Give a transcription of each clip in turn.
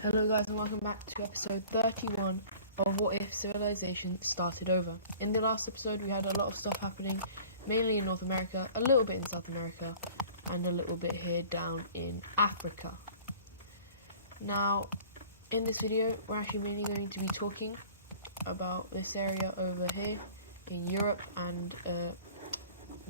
Hello guys and welcome back to episode 31 of What If Civilization Started Over. In the last episode we had a lot of stuff happening, mainly in North America, a little bit in South America, and a little bit here down in Africa. Now, in this video we're actually mainly going to be talking about this area over here in Europe and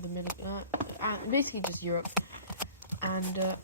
the middle, and basically just Europe. And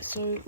so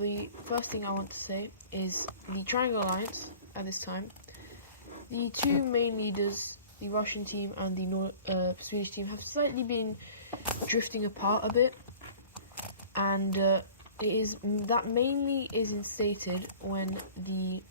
the first thing I want to say is the Triangle Alliance at this time. The two main leaders, the Russian team and the Swedish team, have slightly been drifting apart a bit, and that mainly is instated when the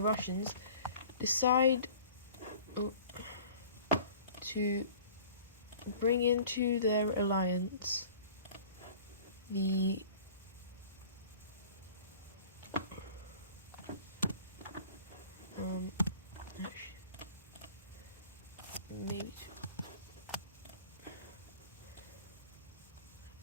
Russians decide to bring into their alliance the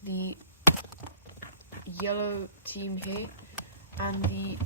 the yellow team here, and the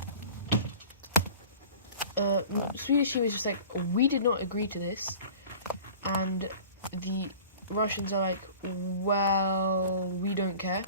Swedish team is just like, we did not agree to this, and the Russians are like, well, we don't care.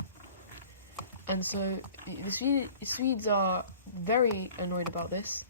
And so the Swedes are very annoyed about this.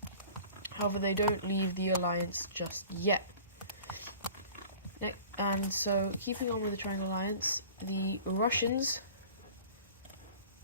However, they don't leave the alliance just yet. And so, keeping on with the Triangle Alliance, the Russians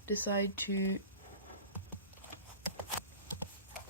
decide to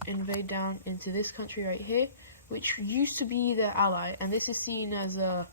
invade down into this country right here, which used to be their ally, and this is seen as a...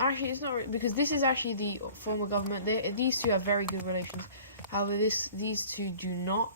Actually, it's not, because this is actually the former government. These two have very good relations. However, these two do not,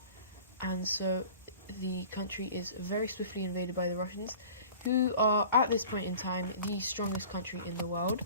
and so the country is very swiftly invaded by the Russians, who are at this point in time the strongest country in the world,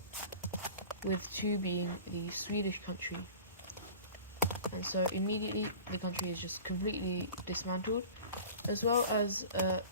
with two being the Swedish country. And so immediately the country is just completely dismantled, as well as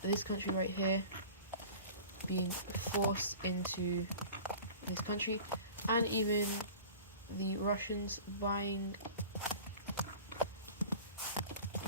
this country right here being forced into this country, and even the Russians buying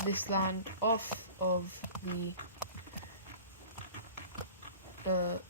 this land off of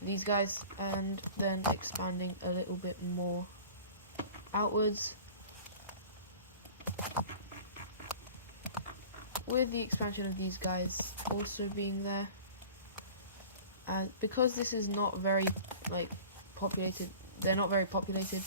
these guys, and then expanding a little bit more outwards. With the expansion of these guys also being there, and because this is not very populated, they're not very populated,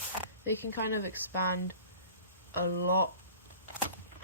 they can kind of expand a lot,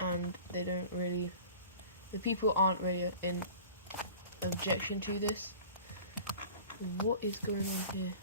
and they don't really, the people aren't really in objection to this. What is going on here?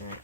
Right.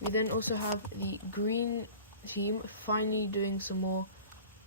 We then also have the green team finally doing some more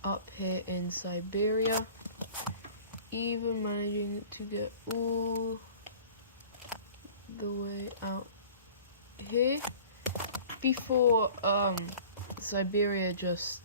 up here in Siberia, even managing to get all the way out here before Siberia just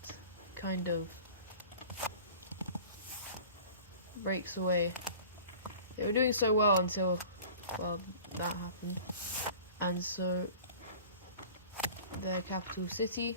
kind of breaks away. They were doing so well until, well, that happened, and so their capital city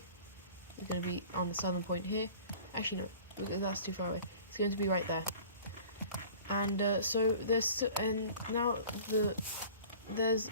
is going to be on the southern point here. Actually no, that's too far away. It's going to be right there. And so there's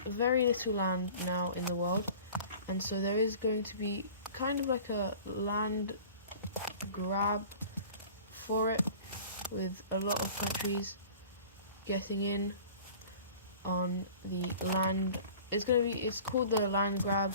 very little land now in the world, and so there is going to be kind of like a land grab for it, with a lot of countries getting in on the land. It's called the land grab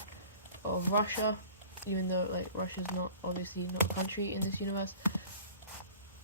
of Russia, even though Russia's obviously not a country in this universe.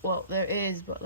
Well, there is, but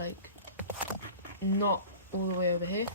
not all the way over here.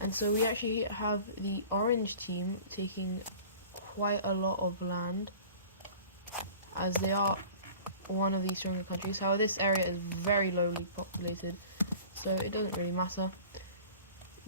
And so we actually have the orange team taking quite a lot of land, as they are one of the stronger countries. However, this area is very lowly populated, so it doesn't really matter.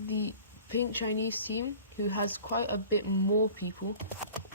The pink Chinese team, who has quite a bit more people,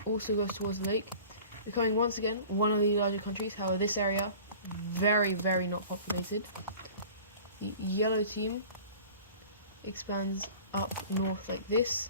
also goes towards the lake, becoming once again one of the larger countries. However, this area very, very not populated. The yellow team expands up north like this,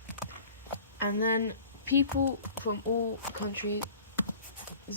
and then people from all countries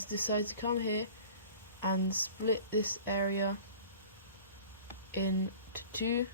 decide to come here and split this area into two,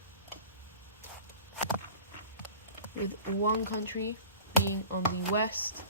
with one country being on the west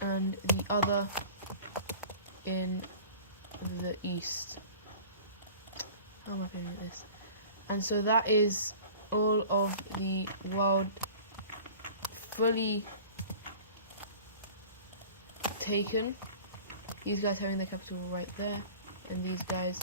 and the other in the east. How am I feeling at this? And so that is all of the world fully taken. These guys having their capital right there, and these guys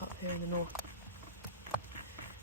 up here in the north.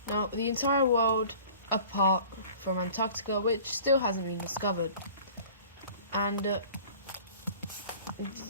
Now, the entire world apart from Antarctica, which still hasn't been discovered. And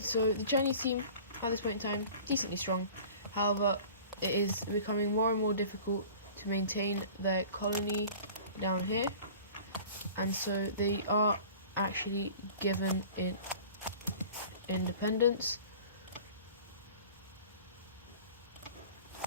so the Chinese team, at this point in time, decently strong. However, it is becoming more and more difficult to maintain their colony down here. And so they are actually given independence.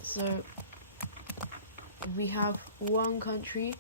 So we have one country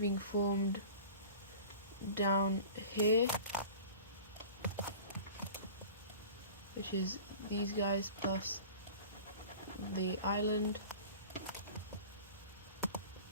being formed down here, which is these guys plus the island.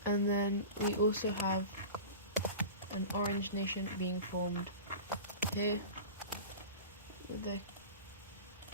And then we also have an orange nation being formed here with the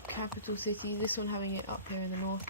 capital city, this one having it up here in the north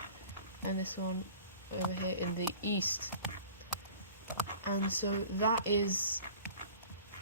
and this one over here in the east. And so that is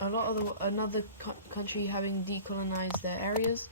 a lot of another country having decolonized their areas.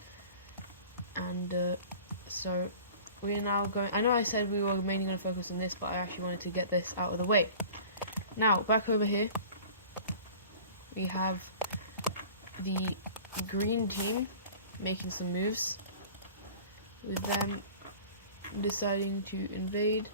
And so we are now going, I know I said we were mainly going to focus on this, but I actually wanted to get this out of the way. Now back over here we have the green team making some moves, with them deciding to invade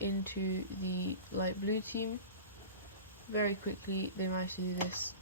into the light blue team. Very quickly they manage to do this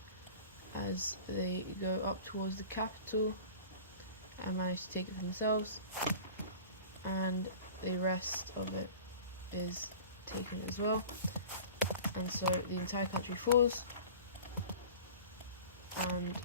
as they go up towards the capital and manage to take it for themselves, and the rest of it is taken as well. And so the entire country falls, and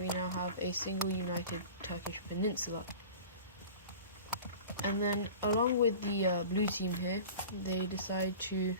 we now have a single united Turkish peninsula. And then along with the blue team here, they decide to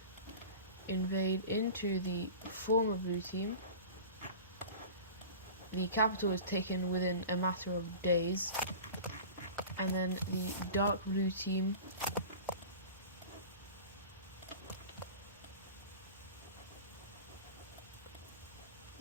invade into the former blue team. The capital is taken within a matter of days, and then the dark blue team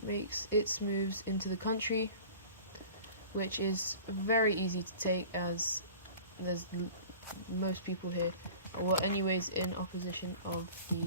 makes its moves into the country, which is very easy to take as there's most people here were anyways in opposition of the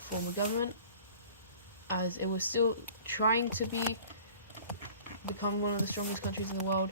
former government, as it was still trying to become one of the strongest countries in the world,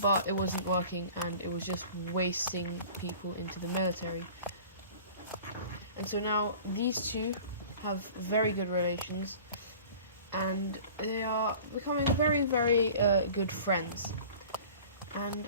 but it wasn't working and it was just wasting people into the military. And so now these two have very good relations, and they are becoming very, very good friends. And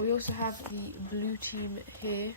we also have the blue team here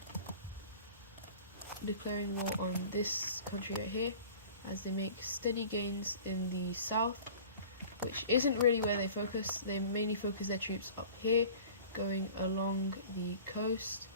declaring war on this country right here, as they make steady gains in the south, which isn't really where they focus. They mainly focus their troops up here, going along the coast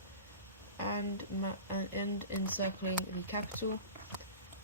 and encircling the capital,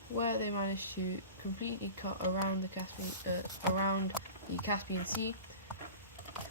where they manage to completely cut around the Caspian Sea.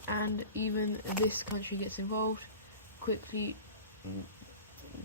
And even this country gets involved, quickly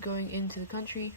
going into the country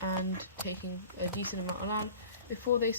and taking a decent amount of land before the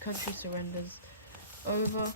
country surrenders over.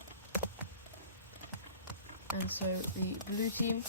And so the blue team,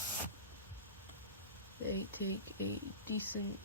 they take a decent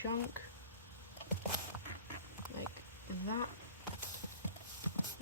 chunk like that.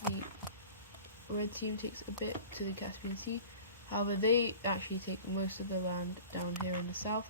The red team takes a bit to the Caspian Sea. However, they actually take most of the land down here in the south.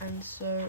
And so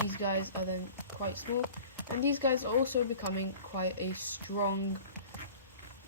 these guys are then quite small, and these guys are also becoming quite a strong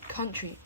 country.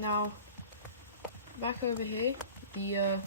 Now, back over here, the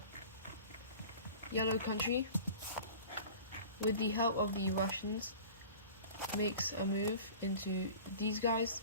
yellow country, with the help of the Russians, makes a move into these guys,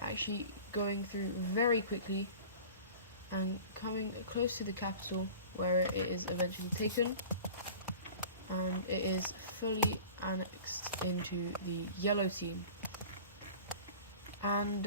actually going through very quickly and coming close to the capital, where it is eventually taken, and it is fully annexed into the yellow team. And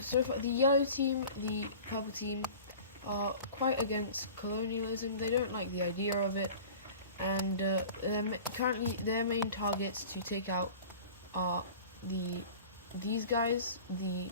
so far the yellow team, the purple team, are quite against colonialism. They don't like the idea of it, and currently their main targets to take out are these guys, the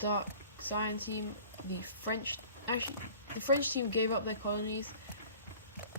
dark cyan team, the French team gave up their colonies,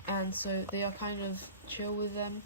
and so they are kind of chill with them.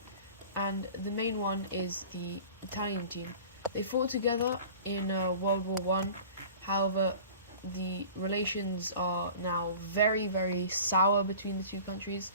And the main one is the Italian team. They fought together in World War One. However, the relations are now very, very sour between the two countries.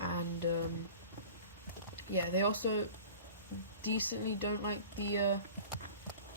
And yeah, they also decently don't like the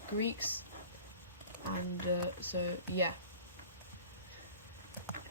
Greeks. And so yeah.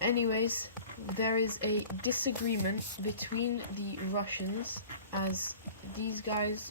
Anyways, there is a disagreement between the Russians, as these guys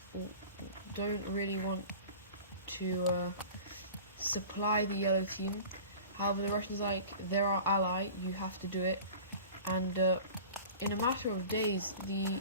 don't really want to supply the yellow team. However, the Russians are like, they're our ally, you have to do it. And in a matter of days, the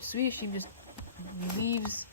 Swedish team just leaves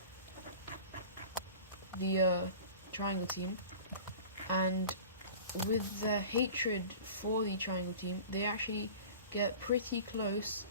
the triangle team, and with their hatred for the triangle team, they actually get pretty close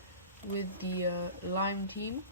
with the lime team,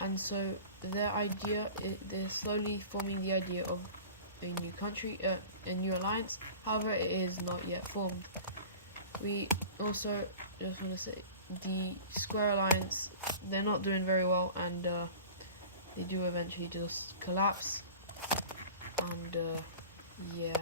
and so their idea, they're slowly forming the idea of a new country, a new alliance. However, it is not yet formed. We also just want to say the Square Alliance, they're not doing very well, and they do eventually just collapse. And yeah.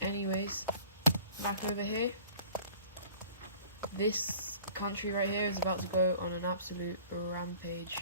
Anyways, back over here, this country right here is about to go on an absolute rampage.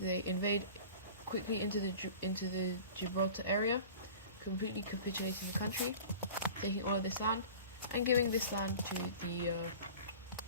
They invade quickly into the Gibraltar area, completely capitulating the country, taking all of this land, and giving this land to the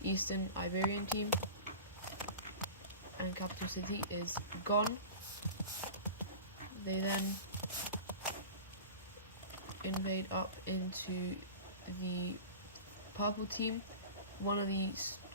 Eastern Iberian team. And capital city is gone. They then invade up into the purple team. One of the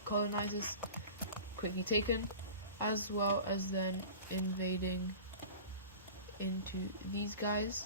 colonizers quickly taken, as well as then invading into these guys,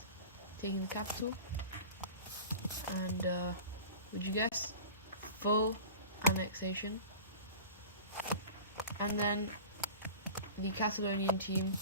taking the capital. And would you guess? Full annexation. And then the Catalonian team,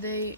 they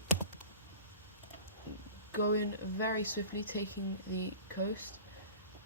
go in very swiftly, taking the coast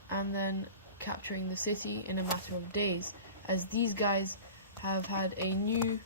and then capturing the city in a matter of days, as these guys have had a new,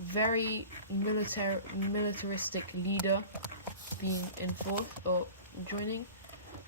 very militaristic leader being enforced or joining,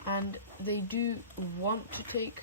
and they do want to take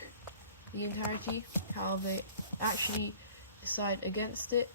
the entirety. However, they actually decide against it,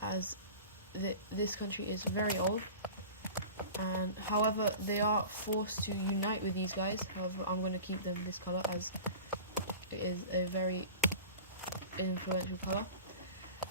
as this country is very old. And however, they are forced to unite with these guys. However, I'm going to keep them this color, as it is a very influential color.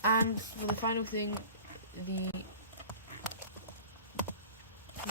And for the final thing,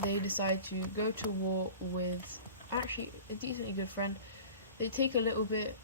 they decide to go to war with actually a decently good friend. They take a little bit,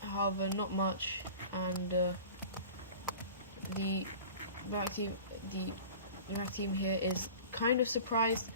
however not much, and the Iraq team here is kind of surprised.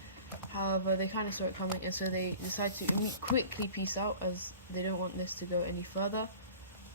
However, they kind of saw it coming, and so they decide to quickly peace out, as they don't want this to go any further.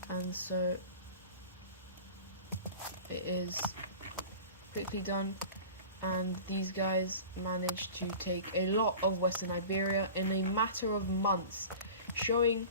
And so it is quickly done, and these guys managed to take a lot of Western Iberia in a matter of months, showing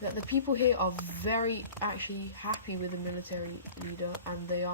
that the people here are very actually happy with the military leader, and they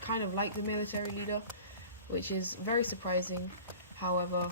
kind of like the military leader, which is very surprising. However,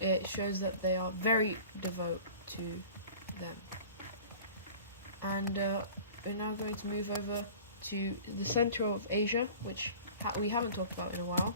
it shows that they are very devout to them. And we're now going to move over to the center of Asia, which we haven't talked about in a while.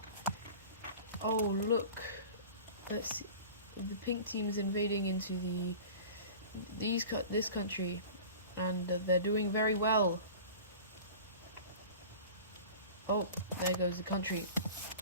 Oh, look. Let's see. The pink team is invading into this country, and they're doing very well. Oh, there goes the country.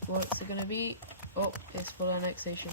What's it gonna be? Oh, it's full annexation.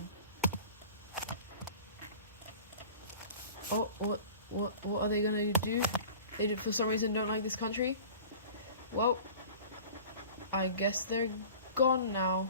Oh, what are they gonna do? They for some reason don't like this country. Well, I guess they're gone now.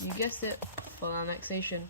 You guessed it, full annexation.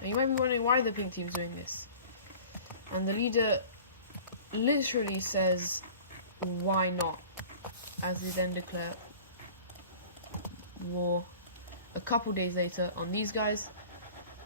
Now you might be wondering why the pink team's doing this. And the leader literally says, why not? As they then declare war a couple days later on these guys,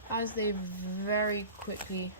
as they very quickly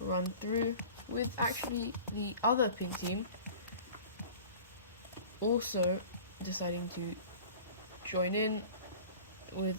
run through, with actually the other pink team also deciding to join in with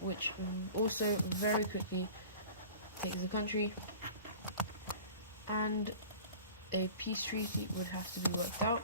which also very quickly takes the country, and a peace treaty would have to be worked out.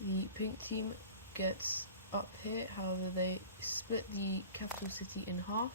The pink team gets up here, however they split the capital city in half.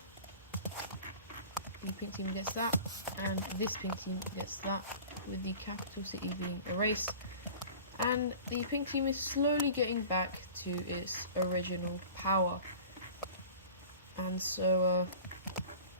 The pink team gets that, and this pink team gets that, with the capital city being erased. And the pink team is slowly getting back to its original power. And so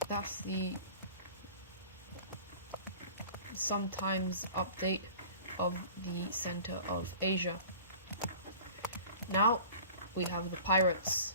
that's the sometimes update of the center of Asia. Now we have the pirates,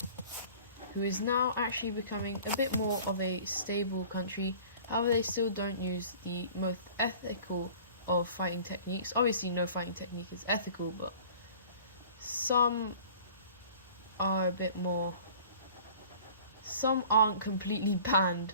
who is now actually becoming a bit more of a stable country. However, they still don't use the most ethical of fighting techniques. Obviously no fighting technique is ethical, but some are a bit more, some aren't completely banned.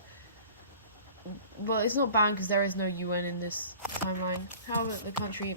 Well, it's not banned because there is no UN in this timeline. However, this country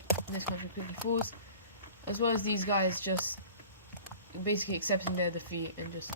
quickly falls, as well as these guys just basically accepting their defeat and just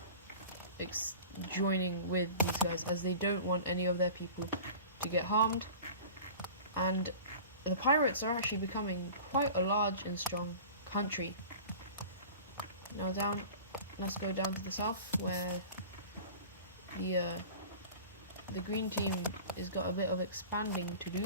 joining with these guys, as they don't want any of their people to get harmed. And the pirates are actually becoming quite a large and strong country. Now let's go down to the south, where the green team has got a bit of expanding to do.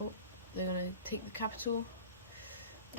Oh, they're gonna take the capital,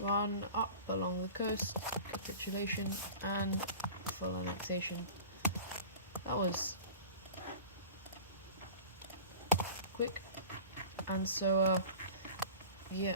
run up along the coast, capitulation, and full annexation. That was quick. And so yeah,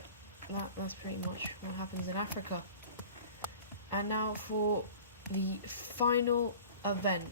that's pretty much what happens in Africa. And now for the final event,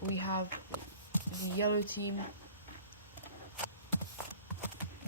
we have the yellow team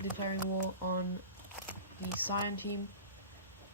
declaring war on the cyan team.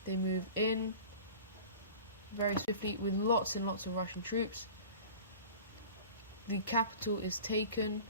They move in very swiftly with lots and lots of Russian troops. The capital is taken,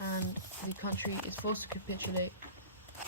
and the country is forced to capitulate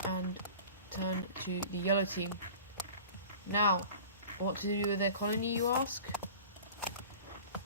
and turn to the yellow team. Now, what to do with their colony, you ask?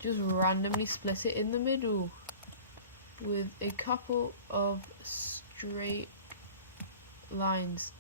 Just randomly split it in the middle with a couple of straight lines.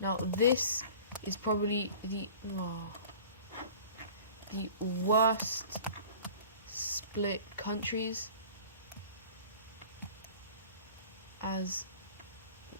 Now this is probably the worst split countries, as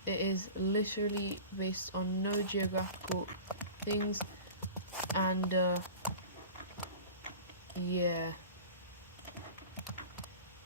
it is literally based on no geographical things, and yeah,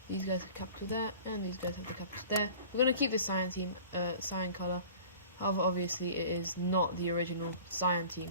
these guys have capital there, and these guys have the capital there. We're going to keep the cyan team, cyan colour. However, obviously it is not the original cyan team.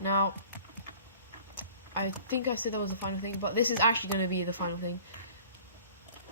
Now, I think I said that was the final thing, but this is actually going to be the final thing.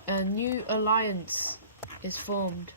A new alliance is formed.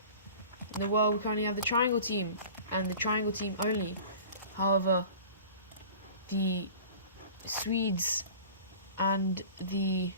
In the world, we currently have the triangle team, and the triangle team only. However, the Swedes and the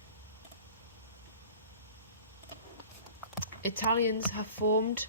Italians have formed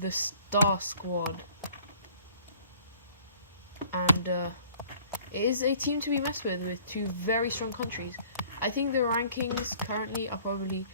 the Star Squad, and it is a team to be messed with two very strong countries. I think the rankings currently are probably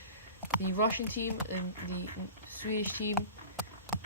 the Russian team and the Swedish team,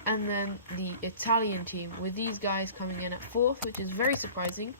and then the Italian team, with these guys coming in at 4th, which is very surprising,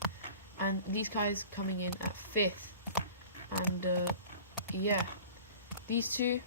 and these guys coming in at 5th. And yeah, these two,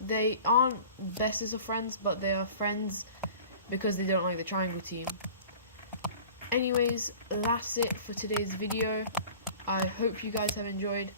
they aren't bestest of friends, but they are friends because they don't like the triangle team. Anyways, that's it for today's video. I hope you guys have enjoyed,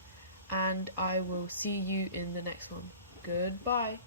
and I will see you in the next one. Goodbye.